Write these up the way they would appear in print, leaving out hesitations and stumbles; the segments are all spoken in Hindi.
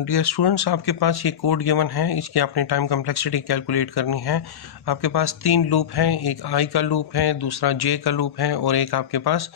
डियर स्टूडेंट्स, आपके पास ये कोड गिवन है, इसकी आपने टाइम कम्प्लेक्सिटी कैलकुलेट करनी है। आपके पास 3 लूप हैं, एक आई का लूप है, दूसरा जे का लूप है और एक आपके पास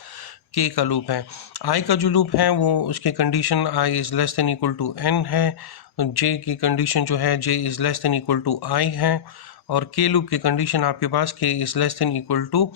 के का लूप है। आई का जो लूप है वो उसकी condition I is less than equal to N है, जे की कंडीशन जो है J is less than equal to I है और के लूप की कंडीशन आपके पास K is less than equal to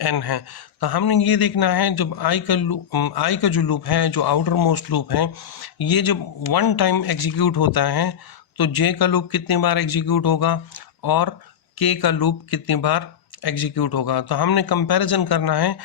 N है। तो हमने ये देखना है जब आई का जो लूप है, जो आउटर मोस्ट लूप है, ये जब वन टाइम एग्जीक्यूट होता है तो जे का लूप कितनी बार एग्जीक्यूट होगा और के का लूप कितनी बार एग्जीक्यूट होगा। तो हमने कंपैरिजन करना है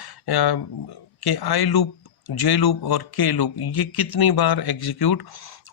कि आई लूप, जे लूप और के लूप ये कितनी बार एग्जीक्यूट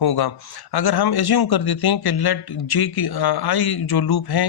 होगा। अगर हम एज्यूम कर देते हैं कि लेट जे की आई जो लूप है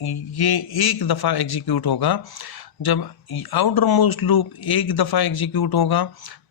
ये एक दफ़ा एग्जीक्यूट होगा, जब आउटर मोस्ट लूप एक दफ़ा एग्जीक्यूट होगा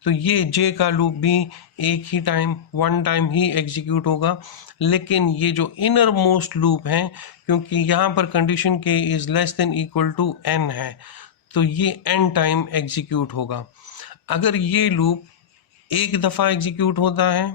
तो ये जे का लूप भी एक ही टाइम, वन टाइम ही एग्जीक्यूट होगा। लेकिन ये जो इनर मोस्ट लूप है, क्योंकि यहाँ पर condition k is less than equal to N है, तो ये एन टाइम एग्जीक्यूट होगा। अगर ये लूप एक दफ़ा एग्जीक्यूट होता है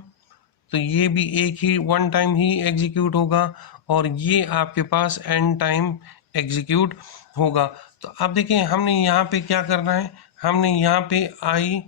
तो ये भी एक ही वन टाइम ही एग्जीक्यूट होगा और ये आपके पास एन टाइम एग्जीक्यूट होगा। तो अब देखिए हमने यहाँ पे क्या करना है, हमने यहाँ पे आई,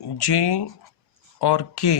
जे और के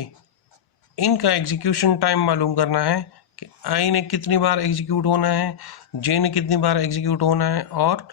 इनका एग्जीक्यूशन टाइम मालूम करना है कि आई ने कितनी बार एग्जीक्यूट होना है, जे ने कितनी बार एग्जीक्यूट होना है और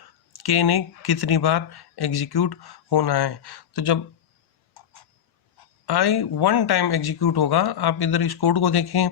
के ने कितनी बार एग्जीक्यूट होना है। तो जब आई वन टाइम एग्जीक्यूट होगा, आप इधर इस कोड को देखें,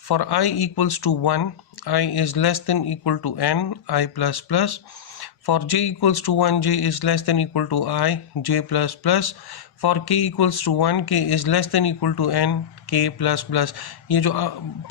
for i equals to 1 i is less than equal to n i plus plus, for j equals to 1 j is less than equal to I j plus plus, for k equals to 1 k is less than equal to n k plus plus। ये जो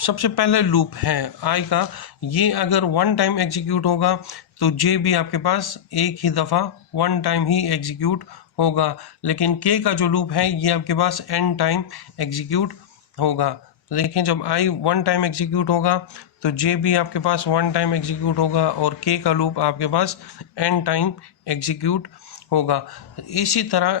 सबसे पहले लूप है I का, ये अगर वन टाइम एग्जीक्यूट होगा तो j भी आपके पास एक ही दफ़ा वन टाइम ही एग्जीक्यूट होगा, लेकिन k का जो लूप है ये आपके पास n टाइम एग्जीक्यूट होगा। तो देखें जब I वन टाइम एग्जीक्यूट होगा तो जे भी आपके पास वन टाइम एग्जीक्यूट होगा और के का लूप आपके पास एन टाइम एग्जीक्यूट होगा। इसी तरह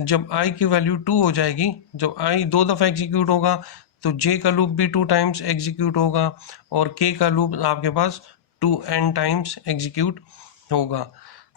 जब आई की वैल्यू 2 हो जाएगी, जब आई दो दफ़ा एग्जीक्यूट होगा तो जे का लूप भी 2 टाइम्स एग्जीक्यूट होगा और के का लूप आपके पास 2n टाइम्स एग्जीक्यूट होगा।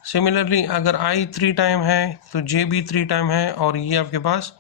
सिमिलरली अगर आई 3 टाइम है तो जे भी 3 टाइम है और ये आपके पास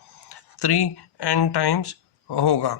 3n टाइम्स होगा।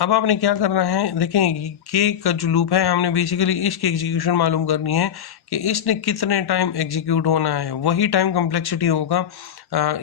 अब आपने क्या करना है, देखें के का जो लूप है हमने बेसिकली इसकी एग्जीक्यूशन मालूम करनी है कि इसने कितने टाइम एग्जीक्यूट होना है, वही टाइम कम्प्लेक्सिटी होगा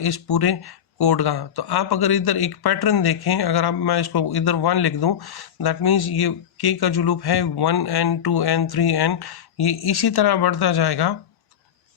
इस पूरे कोड का। तो आप अगर इधर एक पैटर्न देखें, अगर आप मैं इसको इधर 1 लिख दूं, दैट मीन्स ये के का जो लूप है 1n 2n 3n ये इसी तरह बढ़ता जाएगा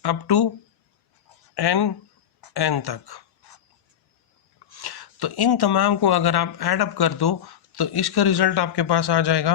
अप टू n तक। तो इन तमाम को अगर आप ऐड अप कर दो तो इसका रिजल्ट आपके पास आ जाएगा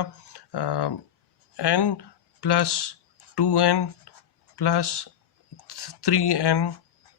n plus 2n plus 3n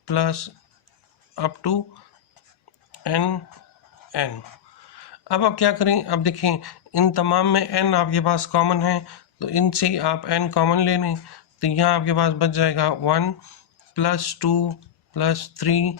plus up to n। अब आप क्या करें, अब देखें इन तमाम में n आपके पास कॉमन है तो इनसे आप n कॉमन ले लें, तो यहाँ आपके पास बच जाएगा 1 प्लस 2 प्लस 3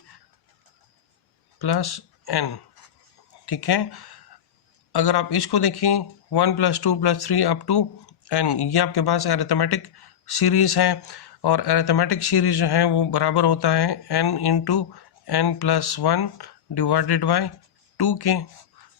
प्लस n। ठीक है, अगर आप इसको देखें 1 plus 2 plus 3 to to n, ये आपके पास अरिथमेटिक सीरीज़ है और अरिथमेटिक सीरीज़ जो है वो बराबर होता है n into n plus 1 divided by 2 के,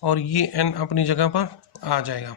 और ये n अपनी जगह पर आ जाएगा।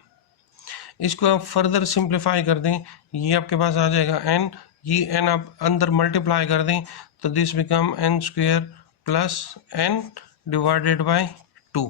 इसको आप फर्दर सिंप्लीफाई कर दें, ये आपके पास आ जाएगा n, ये n आप अंदर मल्टीप्लाई कर दें तो this become n square plus n divided by 2।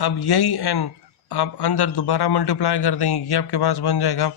अब यही n आप अंदर दोबारा मल्टीप्लाई कर दें, ये आपके पास बन जाएगा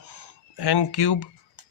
n cube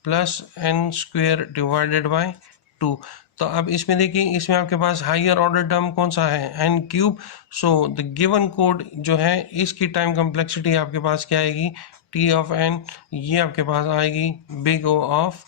plus n square divided by 2। तो अब इसमें देखिए, इसमें आपके पास हायर ऑर्डर टर्म कौन सा है, n cube. So the given code जो है इसकी टाइम कम्प्लेक्सिटी आपके पास क्या आएगी, t ऑफ n, ये आपके पास आएगी big O of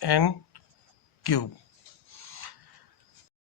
n cube.